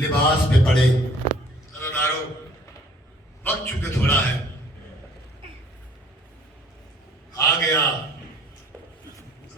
لباس پہ پڑے. عزیزانو وقت چونکہ تھوڑا ہے, آ گیا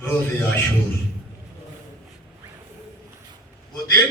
روز عاشور, وہ دن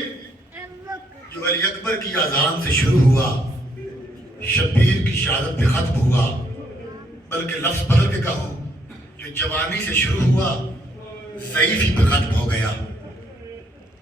جو علی اکبر کی اذان سے شروع ہوا, شبیر کی شہادت پہ ختم ہوا, بلکہ لفظ بدل کے کہوں جو جوانی سے شروع ہوا ضعیفی پہ ختم ہو گیا.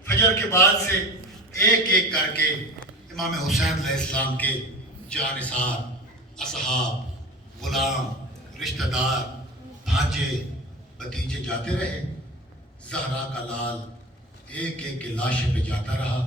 فجر کے بعد سے ایک ایک کر کے امام حسین علیہ السلام کے جانثار, اصحاب, غلام, رشتہ دار, بھانجے, بھتیجے جاتے رہے. زہرا کا لال ایک ایک کے لاشیں پہ جاتا رہا.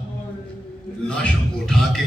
لاشوں کو اٹھا کے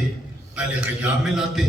پہلے خیام میں لاتے,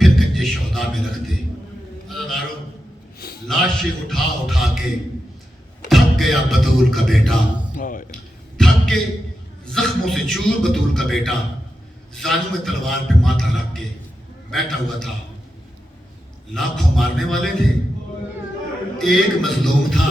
پھر گنج شہداء میں رکھتے. عزیزانو لاشیں اٹھا اٹھا کے تھک گیا بطول کا بیٹا, تھک کے زخموں سے چور بطول کا بیٹا زانوں میں تلوار پہ ماتھا رکھ کے بیٹھا ہوا تھا. لاکھوں مارنے والے تھے, ایک مظلوم تھا,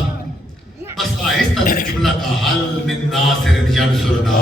بس آہستہ سے جملہ کا حل من ناصر ینصرنا,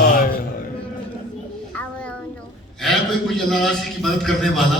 ہے کوئی اللہ راسی کی مدد کرنے والا.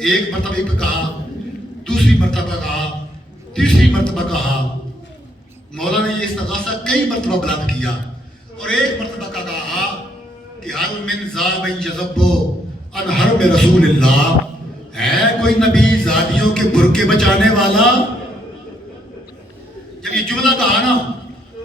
ایک مرتبہ پہ کہا, دوسری مرتبہ کہا, تیسری مرتبہ کہا. مولا نے یہ استغاثہ کئی مرتبہ بلند کیا, اور ایک مرتبہ کا کہا کہ حل من ذاب یذب عن حرب رسول اللہ, ہے کوئی نبی زادیوں کے برقع بچانے والا. جب یہ جملہ کہا نا,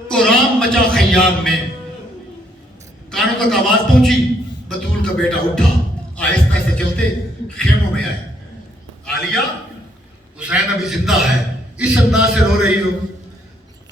قرآن بچا خیام میں, کانوں تک آواز پہنچی, بطول کا بیٹا اٹھا, آہستہ سے چلتے خیموں میں آئے. عالیہ حسین ابھی زندہ ہے, اس انداز سے رو رہی ہو.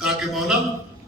کہا کہ مولا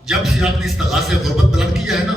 جب سے آپ نے استغاثہ غربت بلند کیا ہے نا,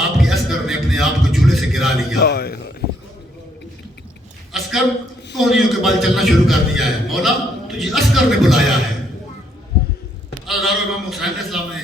آپ کے عسکر نے اپنے آپ کو جھولے سے گرا لیا. عسکر کوہنیوں کے بال چلنا شروع کر دیا ہے. مولا تجھے عسکر نے بلایا ہے. حضرت امام حسین علیہ السلام نے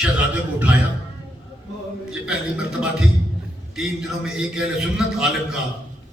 شہزادے کو اٹھایا. یہ پہلی مرتبہ تھی. 3 دنوں میں ایک اہل سنت عالم کا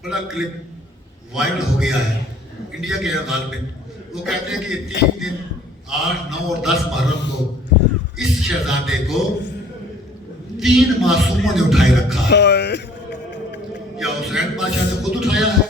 بڑا کلپ وائرل ہو گیا ہے انڈیا کے غالباً. وہ کہتے ہیں کہ یہ 3 دن 8, 9 اور 10 محرم کو اس شہزادے کو 3 معصوموں نے اٹھائے رکھا ہے. یا حسین بادشاہ نے خود اٹھایا ہے,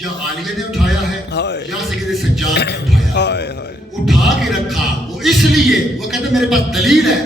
یا عالیہ نے اٹھایا ہے, یا سید سجاد نے اٹھایا ہے. اٹھا کے رکھا وہ اس لیے, وہ کہتے ہیں میرے پاس دلیل ہے,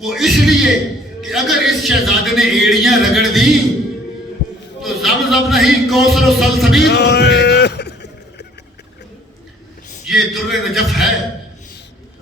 وہ اس لیے کہ اگر اس شہزادے نے ایڑیاں رگڑ دی تو زمزم نہیں کوثر و سلسبیل پڑے گا. یہ در نجف ہے.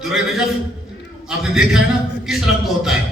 در نجف آپ نے دیکھا ہے نا کس رنگ کا ہوتا ہے,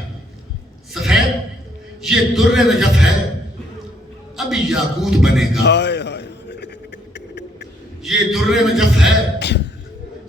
سفید. یہ در نجف ہے, ابھی یاقوت بنے گا. یہ در نجف ہے,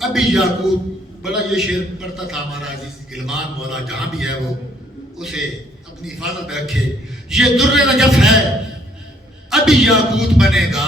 ابھی یاقوت. بڑا یہ شعر پڑھتا تھا ہمارا عزیز غلمان مولا, جہاں بھی ہے وہ اسے اپنی حفاظت میں رکھے. یہ در نجف ہے, ابھی یاقوت بنے گا.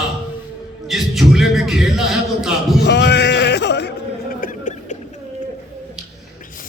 جس جھولے میں کھیلا ہے وہ تابوت بنے گا.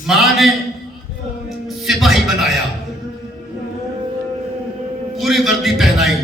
ماں نے سپاہی بنایا, پوری وردی پہنائی,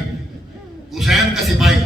حسین کا سپاہی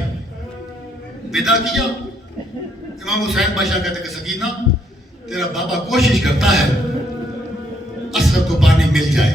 ودا کیا. امام حسین بادشاہ کہتے کہ سکینہ تیرا بابا کوشش کرتا ہے عسکر کو پانی مل جائے.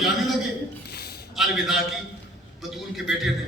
جانے لگے. الوداع کی. بطول کے بیٹے نے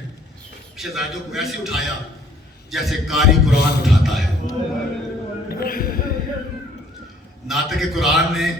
شہزادوں کو ایسے اٹھایا جیسے قاری قرآن اٹھاتا ہے. ناطق قرآن نے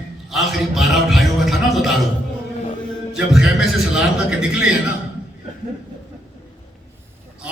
آخری پارہ اٹھایا ہوا تھا نا عزیزانو, جب خیمے سے سلام کر کے نکلے ہیں نا,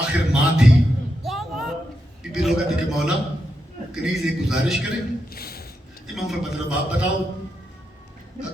آخر ماں تھی. بی بی لوگ کہتے کہ مولا کنیز ایک گزارش کریں. امام فرماتے ہیں آپ بتاؤ.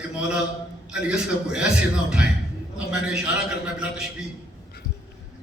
کہ مولا علی اصغر کو ایسے نہ اٹھائیں. اب میں نے اشارہ کرنا بلا تشبیہ.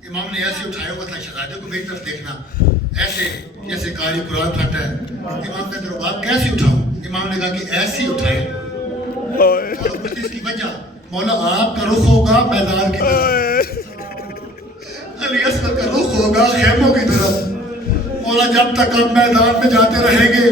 امام نے ایسے اٹھایا ہوا تھا, شہزادے کو میری طرف دیکھنا ایسے جیسے قاری قرآن اٹھاتا ہے. امام کہتے ہیں آپ کیسے اٹھاؤں؟ امام نے کہا کہ ایسے ہی اٹھائیں. اور اس کی وجہ مولا آپ کا رخ ہوگا میدان کی طرف, علی اصغر کا رخ ہوگا خیموں کی طرف. مولا جب تک آپ میدان میں جاتے رہیں گے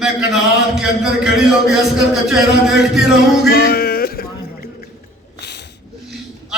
میں کنار کے اندر کھڑی ہو کے اصغر کا چہرہ دیکھتی رہوں گی.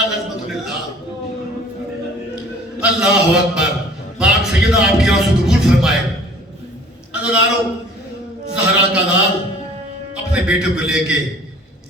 العظمت للہ. اللہ اکبر. پاک سیدہ آپ کی آنسو قبول فرمائے. عزیزانو زہرا کا لال اپنے بیٹے کو لے کے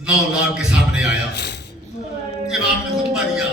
9 لاکھ کے سامنے آیا. امام نے خطبہ دیا.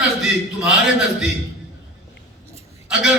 نزدیک تمہارے نزدیک اگر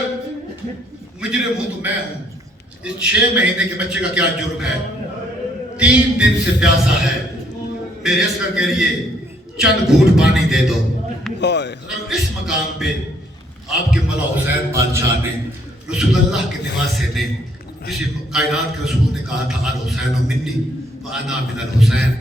مجرم ہوں تو میں ہوں. اس 6 مہینے کے بچے کا کیا جرم ہے؟ 3 دن سے پیاسا ہے. میرے اصغر کے لیے چند گھونٹ پانی دے دو. اس مقام پہ آپ کے مولا حسین بادشاہ نے رسول اللہ کے نواسے نے کسی کائنات کے رسول نے کہا تھا الحسین منی وانا من الحسین.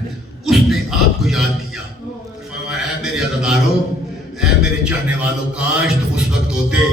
اس نے آپ کو یاد کیا. فرمایا اے میرے عزادارو، اے میرے چاہنے والوں، کاش تم اس وقت ہوتے،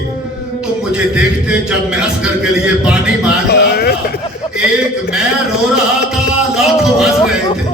تم مجھے دیکھتے جب میں اصغر کے لیے پانی مانگ رہا تھا. ایک میں رو رہا تھا، لاکھوں ہنس رہے تھے.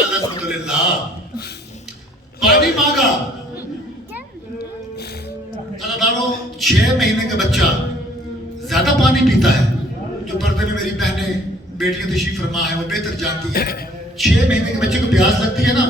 الحمدللہ پانی مانگا. عزادارو 6 مہینے کا بچہ زیادہ پانی پیتا ہے. جو پردے میں میری بہنیں بیٹیاں تشریف فرما ہے وہ بہتر جانتی ہے. 6 مہینے کے بچے کو پیاس لگتی ہے نا،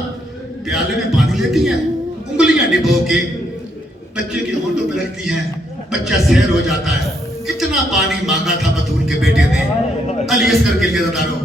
پیالے میں پانی لیتی ہیں، انگلیاں ڈبو کے بچے کے ہونٹوں پہ رکھتی ہیں، بچہ سیر ہو جاتا ہے. اتنا پانی مانگا تھا بطول کے بیٹے نے علی اصغر کے لیے. عزادارو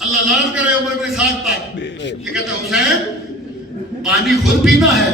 اللہ لعنت کرے عمر بن سعد پر. یہ کہتا ہے حسین پانی خود پینا ہے،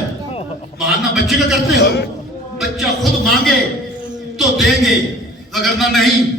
بہانہ بچے کا کرتے ہو. بچہ خود مانگے تو دیں گے، وگرنہ نہیں.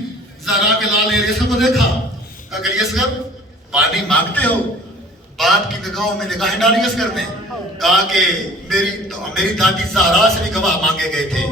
زہرا کے لال علی اصغر کو دیکھا، اگر علی اصغر پانی مانگتے ہو. باپ کی نگاہوں میں نگاہیں ڈالی اصغر نے، کہا کہ میری دادی زہرا سے بھی گواہ مانگے گئے تھے،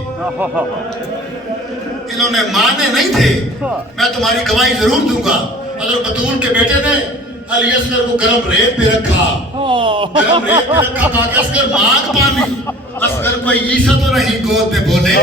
انہوں نے مانے نہیں تھے، میں تمہاری گواہی ضرور دوں گا. حضرت بطول کے بیٹے نے علی اصغر کو گرم ریت پہ رکھا، گرم ریت پہ رکھا، کہا کہ اصغر مانگ پانی. اصغر کوئی عیسیٰ تو نہیں گود میں بولے،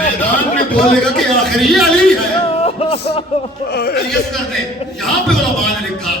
میدان میں بولے گا کہ آخر یہ علی ہے. علی اصغر نے یہاں پہ علماء نے لکھا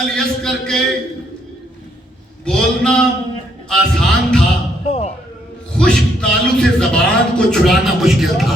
علی اصغر کے بولنا آسان تھا، خشک تالو سے زبان کو چھڑانا مشکل تھا.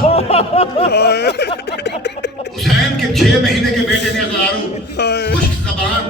حسین کے 6 مہینے کے بیٹے نے عزادارو خشک زبان،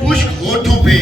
خشک ہونٹوں پہ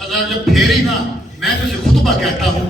عزادارو جب پھیری نا، میں تو اسے خطبہ کہتا ہوں.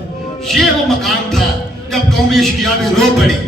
یہ وہ مقام تھا جب قومی اشقیاء بھی رو پڑی،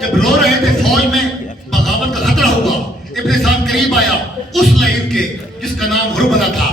جب رو رہے تھے فوج میں بغاوت کا خطرہ ہوا. ابن سعد قریب آیا اس لعین کے جس کا نام ہرملہ تھا.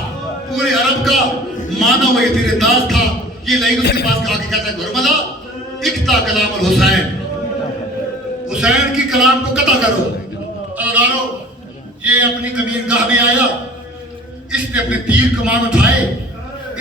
پورے عرب کا مانا ہوا یہ تیر انداز تھا. یہ لعین اس کے پاس کہا کہ کہتا ہے ہرملہ اقطع کلام الحسین، حسین کی کلام کو قطع کرو. عزادارو یہ اپنی کمین گاہ میں آیا، اس نے اپنے تیر کمان اٹھائے،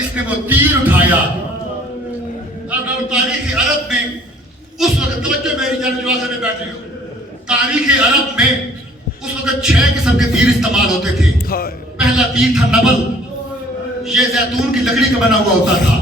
اس نے وہ تیر اٹھایا. عزادارو تاریخ عرب میں اس وقت توجہ میری جان جو آخر میں بیٹھ رہی ہو، تاریخ عرب میں اس وقت 6 قسم کے تیر استعمال ہوتے تھے. پہلا تیر تھا نبل، یہ زیتون کی لکڑی کا بنا ہوا ہوتا تھا.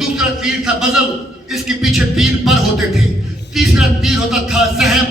دوسرا تیر تھا بزل، اس کے پیچھے 3 پر ہوتے تھے. تیسرا تیر ہوتا تھا زہم،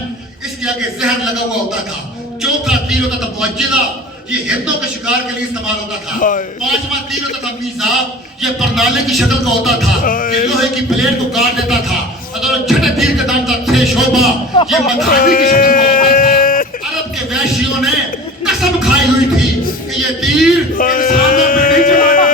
اس کے آگے زہر لگا ہوا ہوتا تھا. چوتھا تیر ہوتا تھا موجلہ، یہ ہندوں کے شکار کے لیے استعمال ہوتا تھا. 5واں تیر ہوتا تھا میزاب، یہ پرنالے کی شکل کا ہوتا تھا، یہ لوہے کی پلیٹ کو کاٹ دیتا تھا. اور چھٹے تیر کا نام تھا تھے شوبہ، یہ مدھانی کی شکل کا ہوتا تھا. عرب کے وحشیوں نے قسم کھائی ہوئی تھی کہ یہ تیر انسانوں پہ نہیں چلانا.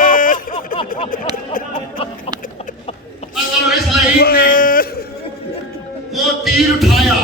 اور اس لعین نے وہ تیر اٹھایا،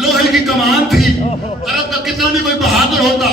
لوہے کی کمان تھی. عرب کا کتنا بھی کوئی بہادر ہوتا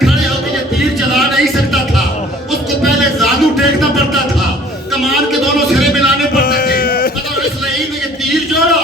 کھڑے ہو کے یہ تیر چلا نہیں سکتا تھا. اس کو پہلے زانو ٹیکنا پڑتا تھا، کمان کے دونوں سرے ملانے پڑتے تھے. اور اس لعین نے یہ تیر جوڑا،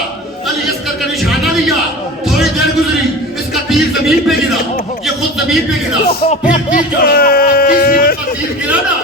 علی اصغر کا نشانہ لیا. تھوڑی دیر گزری، اس کا تیر زمین پہ گرا، یہ خود زمین پہ گرا، پھر تیر جوڑا. تیسری مرتبہ تیر گرا نا،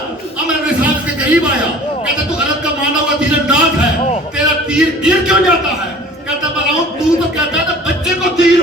عمر بن سعد اس کے قریب آیا، کہتا تو عرب کا مانا ہوا تیر انداز ہے، تیرا تیر گر کیوں جاتا ہے؟ کہتا بلاؤں تو کہتا ہے نا بچے کو تیر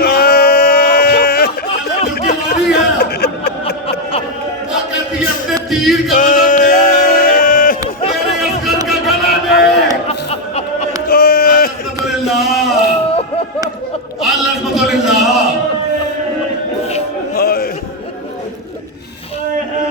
ماری ہے. وہ کہتی ہے اپنے تیر کا وزن دے، میرے اصغر کا گلا دے.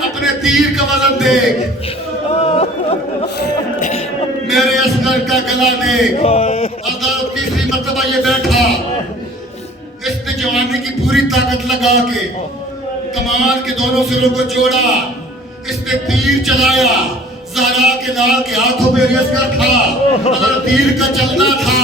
اپنے تیر کا وزن دیکھ، میرے اصغر کا گلا دیکھ. عزادارو تیسری مرتبہ یہ بیٹھا، اس نے جوانی کی پوری طاقت لگا کے کمان کے دونوں سروں کو جوڑا، اس نے تیر چلایا. زہرا کے لال کے ہاتھوں پہ علی اصغر تھا، اگر تیر کا چلنا تھا.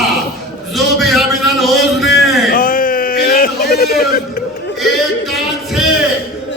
زوبیہ من الحزن ایک کان سے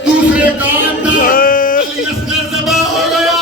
دوسرے کان تک علی اصغر ذبح ہو گیا.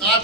7